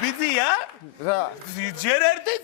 ბიძია? რა? ჯერ ერთი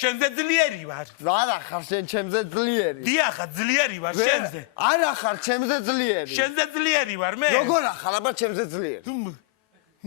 შენზე ძლიერი ვარ. არა ხარ შენ ჩემზე ძლიერი. დიახა, ძლიერი ვარ შენზე. არა ხარ ჩემზე ძლიერი. შენზე ძლიერი ვარ მე. როგორ ახალ აბა ჩემზე ძლიერი?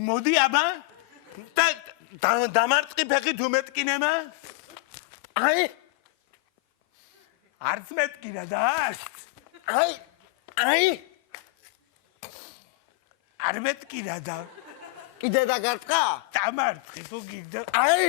მოდი აბა. დამარტყი ფეხი თუ მეტკინება? აი არც მეტკინა და არც. აი არ მეტკინა და კიდე დაგარტყა? დამარტყი თუ გიგდა. აი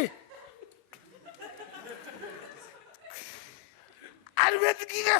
არ მეტკინა.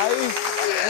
აი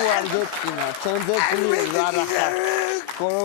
უარ გეტკინა ჩემზე ძლიერი არა ხარ.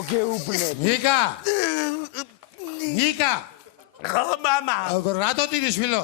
გეუბნები. ნიკა ხო მამა. რატო ტირი შვილო?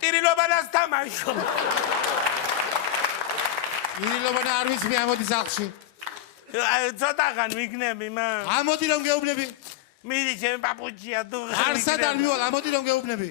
ტირილობანას თამაშო. ტირილობანა არ ვიცი მე ამოდი სახლში. ცოტაღან ვიქნები მა. ამოდი რომ გეუბნები. მიდი ჩემი პაპუჩია თუ. არსად არ მივალ ამოდი რომ გეუბნები.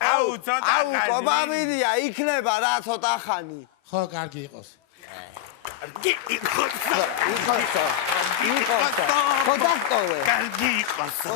აუ ცოტაღანი. აუ კობამიდია იქნება რა ცოტა ხანი. ხო კარგი იყოს. იყოსო. კონტაქტოვე. კარგი იყოსო.